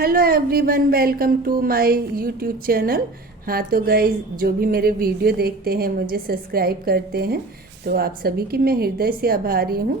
Hello everyone, welcome to my YouTube channel. हाँ तो guys, जो भी मेरे वीडियो देखते हैं, मुझे सब्सक्राइब करते हैं, तो आप सभी की मैं हृदय से आभारी हूँ।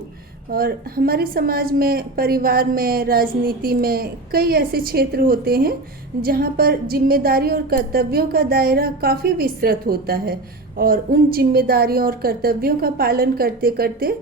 और हमारे समाज में, परिवार में, राजनीति में कई ऐसे क्षेत्र होते हैं जहाँ पर जिम्मेदारी और कर्तव्यों का दायरा काफ़ी विस्तृत होता है। और उन जिम्मेदारियों और कर्तव्यों का पालन करते करते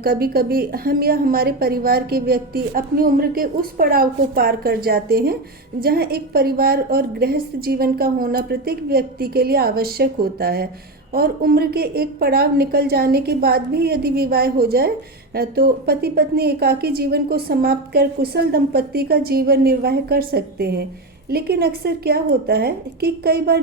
कभी कभी हम या हमारे परिवार के व्यक्ति अपनी उम्र के उस पड़ाव को पार कर जाते हैं जहां एक परिवार और गृहस्थ जीवन का होना प्रत्येक व्यक्ति के लिए आवश्यक होता है। और उम्र के एक पड़ाव निकल जाने के बाद भी यदि विवाह हो जाए तो पति पत्नी एकाकी जीवन को समाप्त कर कुशल दंपत्ति का जीवन निर्वाह कर सकते हैं। लेकिन अक्सर क्या होता है कि कई बार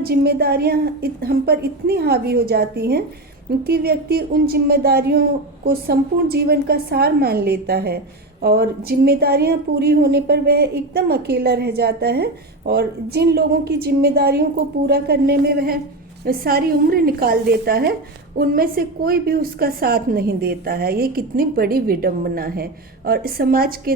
जिम्मेदारियां हम पर इतनी हावी हो जाती हैं कि व्यक्ति उन जिम्मेदारियों को संपूर्ण जीवन का सार मान लेता है और जिम्मेदारियां पूरी होने पर वह एकदम अकेला रह जाता है। और जिन लोगों की जिम्मेदारियों को पूरा करने में वह सारी उम्र निकाल देता है, उनमें से कोई भी उसका साथ नहीं देता है। ये कितनी बड़ी विडंबना है। और समाज के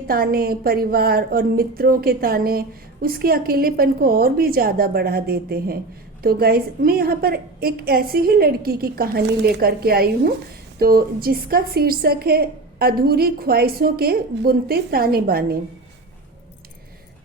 ताने, परिवार और मित्रों के ताने उसके अकेलेपन को और भी ज़्यादा बढ़ा देते हैं। तो गाइज, मैं यहाँ पर एक ऐसी ही लड़की की कहानी लेकर के आई हूँ, तो जिसका शीर्षक है अधूरी ख्वाहिशों के बुनते ताने बाने।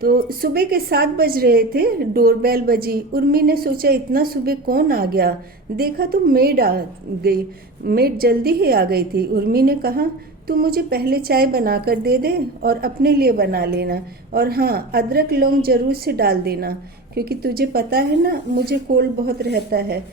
तो सुबह के 7 बज रहे थे, डोरबेल बजी। उर्मी ने सोचा इतना सुबह कौन आ गया। देखा तो मेड आ गई। मेड जल्दी ही आ गई थी। उर्मी ने कहा, तू मुझे पहले चाय बना कर दे दे और अपने लिए बना लेना, और हाँ, अदरक लौंग जरूर से डाल देना, क्योंकि तुझे पता है ना, मुझे कोल्ड बहुत रहता है।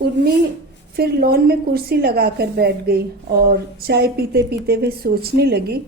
उर्मी फिर लॉन में कुर्सी लगाकर बैठ गई और चाय पीते पीते वे सोचने लगी,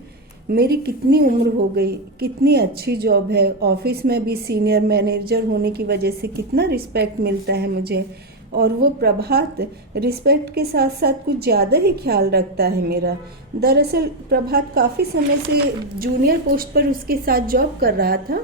मेरी कितनी उम्र हो गई, कितनी अच्छी जॉब है, ऑफिस में भी सीनियर मैनेजर होने की वजह से कितना रिस्पेक्ट मिलता है मुझे, और वो प्रभात रिस्पेक्ट के साथ साथ कुछ ज़्यादा ही ख्याल रखता है मेरा। दरअसल प्रभात काफ़ी समय से जूनियर पोस्ट पर उसके साथ जॉब कर रहा था।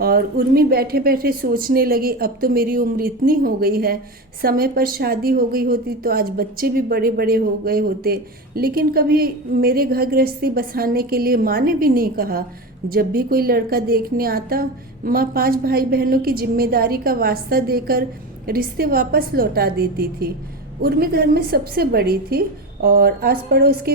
और उर्मी बैठे बैठे सोचने लगी, अब तो मेरी उम्र इतनी हो गई है, समय पर शादी हो गई होती तो आज बच्चे भी बड़े बड़े हो गए होते, लेकिन कभी मेरे घर गृहस्थी बसाने के लिए माँ ने भी नहीं कहा। जब भी कोई लड़का देखने आता, माँ 5 भाई बहनों की जिम्मेदारी का वास्ता देकर रिश्ते वापस लौटा देती थी। उर्मी घर में सबसे बड़ी थी और आस पड़ोस के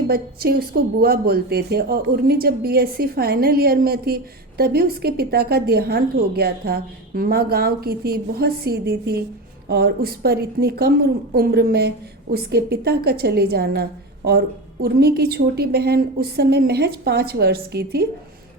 बच्चे उसको बुआ बोलते थे। और उर्मी जब बीएससी फाइनल ईयर में थी तभी उसके पिता का देहांत हो गया था। माँ गांव की थी, बहुत सीधी थी, और उस पर इतनी कम उम्र में उसके पिता का चले जाना। और उर्मी की छोटी बहन उस समय महज 5 वर्ष की थी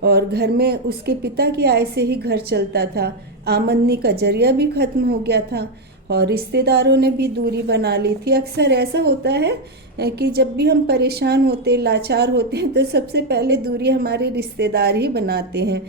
और घर में उसके पिता की आय से ही घर चलता था। आमदनी का जरिया भी खत्म हो गया था और रिश्तेदारों ने भी दूरी बना ली थी। अक्सर ऐसा होता है कि जब भी हम परेशान होते, लाचार होते हैं, तो सबसे पहले दूरी हमारे रिश्तेदार ही बनाते हैं।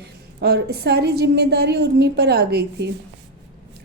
और सारी जिम्मेदारी उर्मी पर आ गई थी।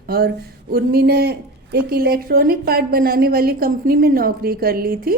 और उर्मी ने एक इलेक्ट्रॉनिक पार्ट बनाने वाली कंपनी में नौकरी कर ली थी।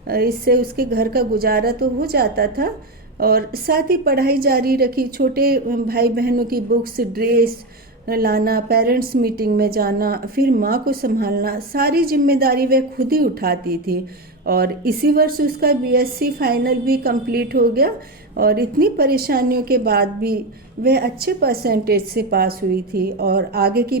इससे उसके घर का गुजारा तो हो जाता था और साथ ही पढ़ाई जारी रखी। छोटे भाई बहनों की बुक्स, ड्रेस लाना, पेरेंट्स मीटिंग में जाना, फिर माँ को संभालना, सारी जिम्मेदारी वह खुद ही उठाती थी। और इसी वर्ष उसका बीएससी फाइनल भी कंप्लीट हो गया और इतनी परेशानियों के बाद भी वह अच्छे परसेंटेज से पास हुई थी और आगे की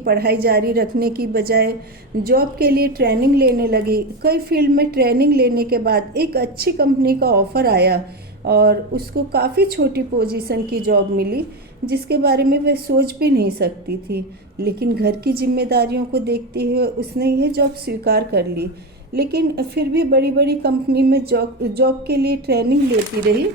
पढ़ाई जारी रखने की बजाय जॉब के लिए ट्रेनिंग लेने लगी। कई फील्ड में ट्रेनिंग लेने के बाद एक अच्छी कंपनी का ऑफ़र आया और उसको काफ़ी छोटी पोजीशन की जॉब मिली, जिसके बारे में वह सोच भी नहीं सकती थी। लेकिन घर की जिम्मेदारियों को देखते हुए उसने यह जॉब स्वीकार कर ली। लेकिन फिर भी बड़ी बड़ी कंपनी में जॉब के लिए ट्रेनिंग लेती रही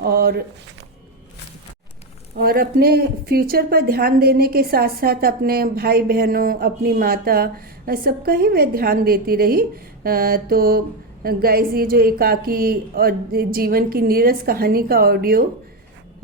और अपने फ्यूचर पर ध्यान देने के साथ साथ अपने भाई बहनों, अपनी माता, सबका ही वह ध्यान देती रही। तो गाइस, ये जो एकाकी और जीवन की नीरस कहानी का ऑडियो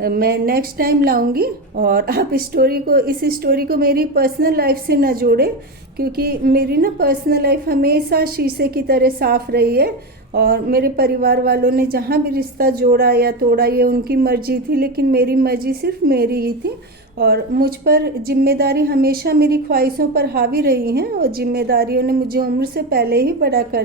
मैं नेक्स्ट टाइम लाऊंगी। और आप इस स्टोरी को मेरी पर्सनल लाइफ से न जोड़ें, क्योंकि मेरी ना पर्सनल लाइफ हमेशा शीशे की तरह साफ रही है और मेरे परिवार वालों ने जहाँ भी रिश्ता जोड़ा या तोड़ा, ये उनकी मर्जी थी, लेकिन मेरी मर्जी सिर्फ मेरी ही थी। और मुझ पर जिम्मेदारी हमेशा मेरी ख्वाहिशों पर हावी रही हैं और जिम्मेदारियों ने मुझे उम्र से पहले ही बड़ा कर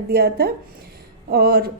दिया था। और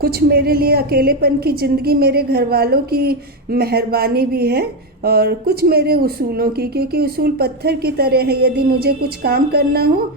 कुछ मेरे लिए अकेलेपन की ज़िंदगी मेरे घर वालों की मेहरबानी भी है और कुछ मेरे उसूलों की, क्योंकि उसूल पत्थर की तरह है। यदि मुझे कुछ काम करना हो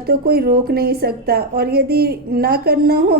तो कोई रोक नहीं सकता, और यदि ना करना हो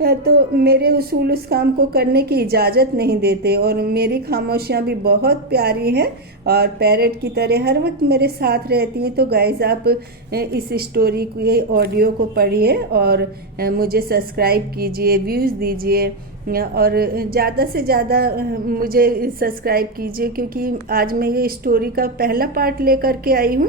तो मेरे उसूल उस काम को करने की इजाज़त नहीं देते। और मेरी खामोशियाँ भी बहुत प्यारी हैं और पैरट की तरह हर वक्त मेरे साथ रहती हैं। तो गाइज़ आप इस स्टोरी को, ये ऑडियो को पढ़िए और मुझे सब्सक्राइब कीजिए, व्यूज़ दीजिए और ज़्यादा से ज़्यादा मुझे सब्सक्राइब कीजिए, क्योंकि आज मैं ये स्टोरी का पहला पार्ट लेकर के आई हूँ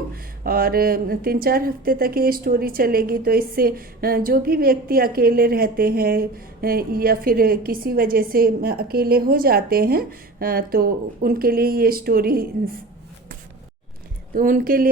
और 3-4 हफ्ते तक ये स्टोरी चलेगी। तो इससे जो भी व्यक्ति अकेले रहते हैं या फिर किसी वजह से अकेले हो जाते हैं तो उनके लिए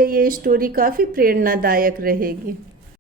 ये स्टोरी काफ़ी प्रेरणादायक रहेगी।